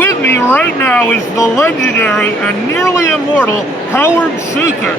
with me right now is the legendary and nearly immortal Howard Chaykin,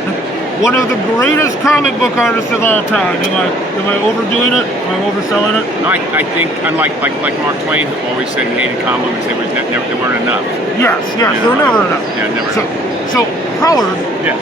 one of the greatest comic book artists of all time. Am I overdoing it? Am I overselling it? No, I think unlike Mark Twain, who always said he hated compliments, they weren't enough. Yes, they're never enough. Yeah, never enough. So Howard, yes,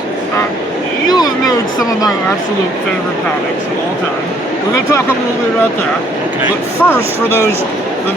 you have made some of my absolute favorite comics of all time. We're going to talk a little bit about that. Okay. But first, for the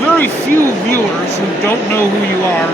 very few viewers who don't know who you are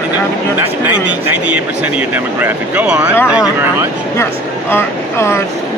and haven't yet experienced 98% of your demographic. Go on. Thank you very much. Yes.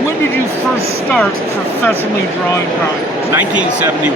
When did you first start professionally drawing comics? 1971.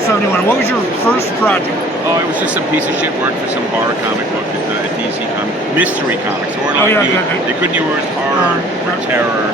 1971. What was your first project? Oh, it was just some piece of shit work for some horror comic book at DC Comics. Mystery comics. They couldn't use words horror or terror.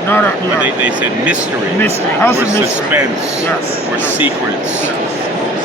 They said mystery. Mystery. How's or the mystery? Suspense. Yes. Or secrets. Yes.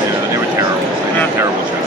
Yeah, they were terrible. They did a terrible job.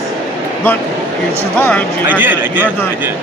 But you survived. I did.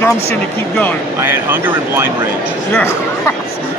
Gumption to keep going. I had hunger and blind rage. Yeah.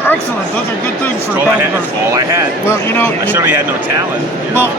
Excellent. Those are good things for a comic book. That's all I had. Well, I certainly had no talent. Well,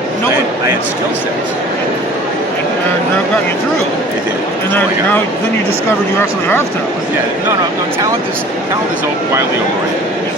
I had skill sets. And that got you through. It did. And then you discovered you actually have talent. Yeah. No. Talent is wildly overrated.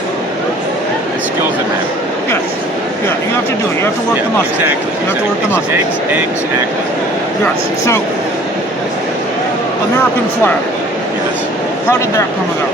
The skills that matter. Yes. Yeah. You have to do it. You have to work the muscles. Exactly. You have to work the muscles. Exactly. Yes. So, American Flag. Yes. How did that come about?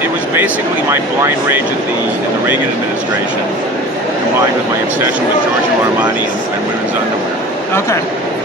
It was basically my blind rage in the Reagan administration, combined with my obsession with Giorgio Armani and women's underwear. Okay.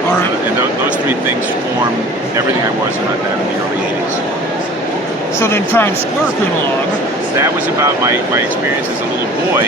All right. And those three things formed everything I was in the early 80s. So then Times Square came along. That was about my experience as a little boy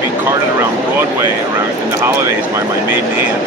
being carted around Broadway in the holidays by my maiden aunt,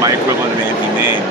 my equivalent of Auntie Mame,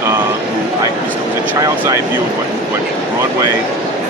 who was a child's eye view of what Broadway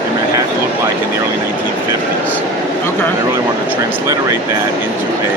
in Manhattan looked like in the early 1950s. Okay. And I really wanted to transliterate that into a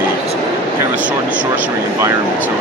kind of a sword and sorcery environment. So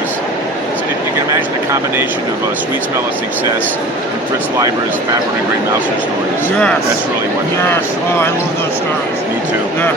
you can imagine the combination of Sweet Smell of Success and Fritz Leiber's Fafhrd and Grey Mouser stories. Yes. That's really what. Yes. Oh, I love those stories. Me too. Yeah.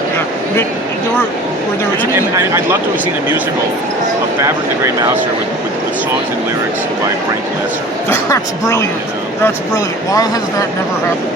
Were there any? I'd love to have seen a musical of Fafhrd and the Grey Mouser with songs and lyrics by Frank Lesser. That's brilliant. You know? That's brilliant. Why has that never happened?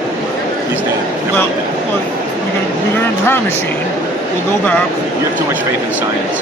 He's dead. Well, we get in a time machine. We'll go back. You have too much faith in science.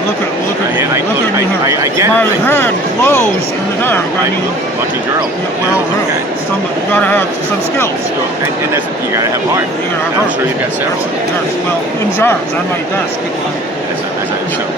Look at me. I get my it. head glows in the dark. I mean, lucky girl. Well, okay. You gotta have some skills. And that's, you gotta have heart. You gotta have I'm heart. sure you've got several. Yes. Well, in jars on my desk. As I assume.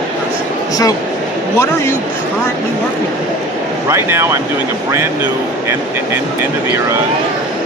So, what are you currently working on? Right now, I'm doing a brand new end of era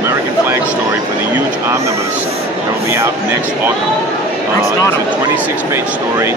American Flag story for the huge omnibus that will be out next autumn. It's a 26-page story,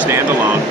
standalone.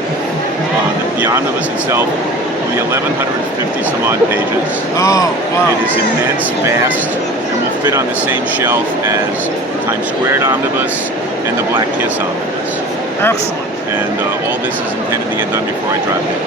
The omnibus itself will be 1,150 some odd pages. Oh, wow. It is immense, vast, and will fit on the same shelf as the Times Square omnibus and the Black Kiss omnibus. Excellent. And all this is intended to get done before I drop it.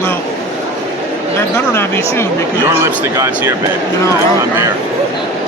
Well, that better not be soon, because your lips to God's ear, babe. I'm there.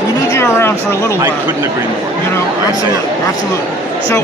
We need you around for a little while. I couldn't agree more. Absolutely. So,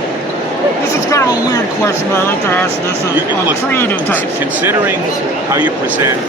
this is kind of a weird question, but I like to ask this on creative types. Considering how you present,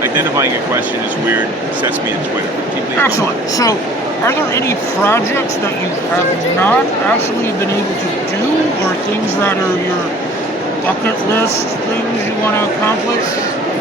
identifying a question as weird sets me on Twitter. Excellent. So, are there any projects that you have not actually been able to do, or things that are your bucket list things you want to accomplish?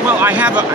Well, I have a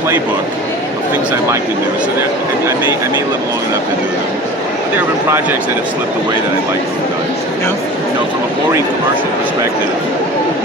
playbook of things I'd like to do, so that I may live long enough to do them. But there have been projects that have slipped away that I'd like to have done. Yeah. You know, from a boring commercial perspective,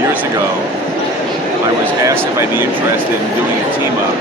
years ago, I was asked if I'd be interested in doing a team-up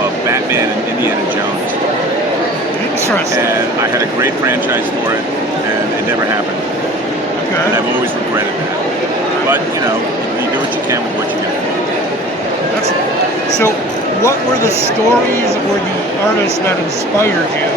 of Batman and Indiana Jones. Interesting. And I had a great franchise for it, and it never happened. Okay. And I've always regretted that. But, you know, you do what you can with what you got. So, what were the stories or the artists that inspired you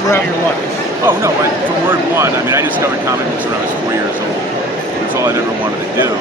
throughout your life? Oh, no, from word one, I mean, I discovered comic books when I was 4 years old. It was all I'd ever wanted to do.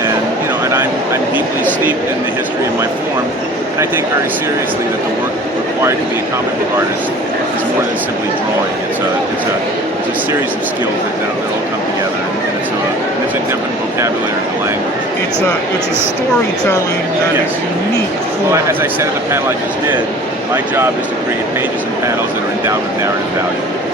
And, you know, and I'm deeply steeped in the history of my form, and I take very seriously that the work required to be a comic book artist is more than simply drawing. It's a it's a series of skills that all come together, and it's a different vocabulary of the language. It's a storytelling that is unique. Well, as I said at the panel I just did, my job is to create pages and panels that are endowed with narrative value.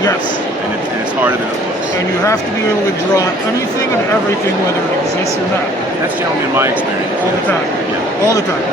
Yes. And it's harder than it looks. And you have to be able to draw anything and everything, whether it exists or not. That's generally in my experience. All the time. Yeah. All the time.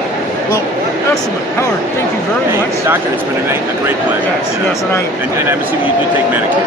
Well, excellent. Howard, thank you very much. Doctor, it's been a great pleasure. Yes, yes, and I'm assuming you do take Medicare.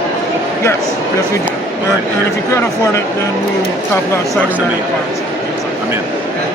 Yes, yes we do. And if you can't afford it, then we'll talk about cybernetic parts. I'm in.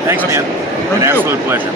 Thanks, man. An absolute pleasure.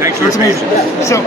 Thanks for your patience. So,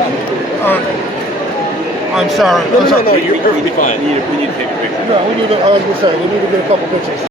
I'm sorry. No, you're perfectly fine. We need to take a picture. Yeah, I was going to say, we need to get a couple pictures.